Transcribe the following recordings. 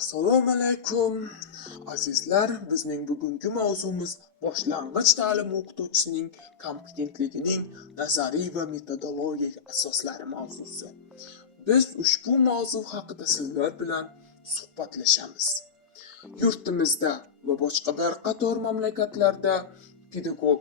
Assalomu alaykum azizlar, bizning bugungi mavzumiz boshlang'ich ta'lim o'qituvchisining kompetentligining nazariy va metodologik asoslari mavzusi. Biz ushbu mavzu haqida sizlar bilan suhbatlashamiz. Yurtimizda va boshqa bir qator mamlakatlarda pedagog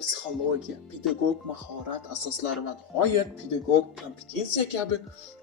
psixologiya, pedagog mahorat asoslari va nihoyat pedagog kompetensiya kabi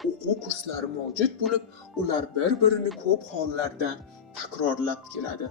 o'quv kurslari mavjud bo'lib, ular bir-birini ko'p hollarda takrorlab keladi.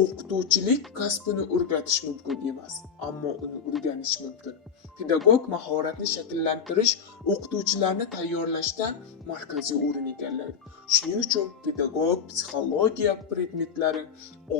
O'qituvchilik kasbini o'rgatish mumkin emas, ammo uni o'rganish mumkin. Pedagog mahoratni shakllantirish o'qituvchilarni tayyorlashda markaziy o'rin egallaydi. Shuning uchun pedagog psixologiya predmetlari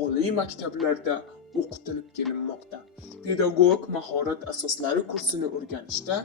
oliy maktablarda o'qitilib kelinmoqda. Pedagog mahorat asoslari kursini o'rganishda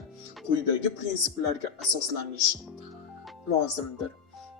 quyidagi prinsiplarga asoslanish lozimdir.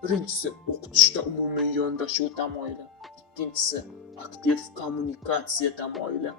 Birinchisi, o'qitishda umumiy yondashuv tamoyili. Ikkinchisi, aktiv kommunikatsiya tamoyili.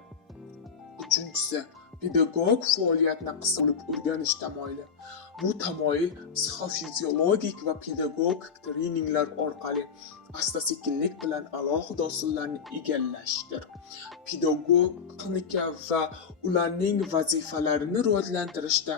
Uchinchisi, pedagog faoliyatni qisqa bo'lib o'rganish tamoyili. Bu tamoyil psixofiziologik va pedagogik treninglar orqali asta-sekinlik bilan alohida usullarni egallashdir. Pedagog texnika va ularning vazifalarini rivojlantirishda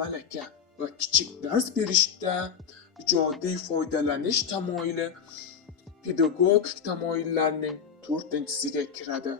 malaka va kichik dars berishda ijodiy foydalanish tamoyili pedagogik tamoyillarning 4-siga kiradi.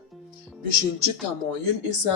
5-tamoyil esa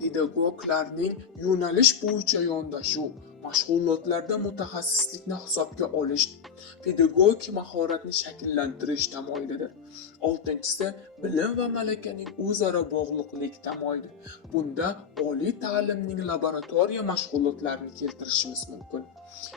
pedagoglarning yo'nalish bo'yicha yondashuv, mashg'ulotlarda mutaxassislikni hisobga olish, pedagogik mahoratni shakllantirish tamoyilidir. 6-si bilim va malakaning o'zaro bog'liqlik tamoyili. Bunda oliy ta'limning laboratoriya mashg'ulotlarini keltirishimiz mumkin.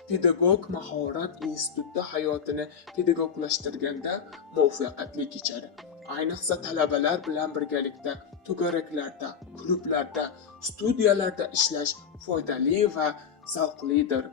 Pedagog mahorat instituti hayotini pedagoglashtirganda muvaffaqiyatli kechadi. Ayniqsa talabalar bilan birgalikda to'garaklarda, klublarda, studiyalarda ishlash foydali va zavqlidir.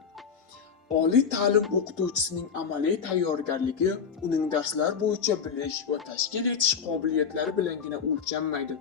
Oliy ta'lim o'qituvchisining amaliy tayyorgarligi uning darslar bo'yicha bilish va tashkil etish qobiliyatlari bilangina o'lchanmaydi.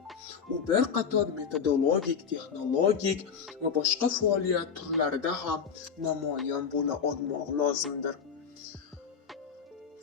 U bir qator metodologik, texnologik va boshqa faoliyat turlarida ham namoyon bo'la olmoq lozimdir.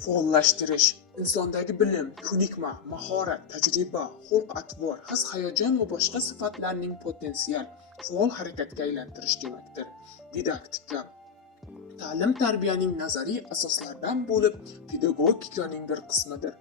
Faollashtirish insondagi bilim, ko'nikma, mahorat, tajriba, xulq-atvor, his-hayajon va boshqa sifatlarning potensial faol harakatga aylantirish demakdir. Didaktika ta'lim-tarbiyaning nazariy asoslaridan bo'lib, pedagogikaning bir qismidir.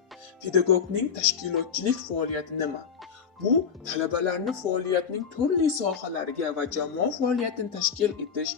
Pedagogning tashkilotchilik faoliyati nima? Bu talabalarni faoliyatning turli sohalariga va jamoa faoliyatini tashkil etish,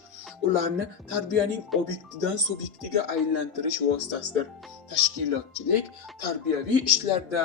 ularni tarbiyaning obyektidan subyektiga aylantirish vositasidir. Tashkilotchilik tarbiyaviy ishlarda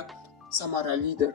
samaralidir.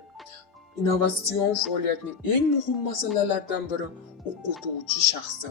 Innovatsion faoliyatning eng muhim masalalaridan biri o'qituvchi shaxsi.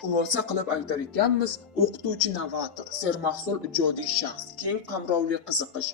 Xulosa qilib aytar ekanmiz, o'qituvchi novator, sermahsul ijodiy shaxs, keng qamrovli qiziqish,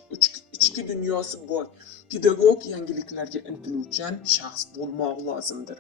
ichki dunyosi boy, pedagog yangiliklarga intiluvchan shaxs bo'lmoq lozimdir.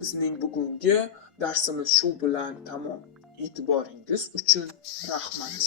Bizning bugungi darsimiz shu bilan tamom. E'tiboringiz uchun rahmat.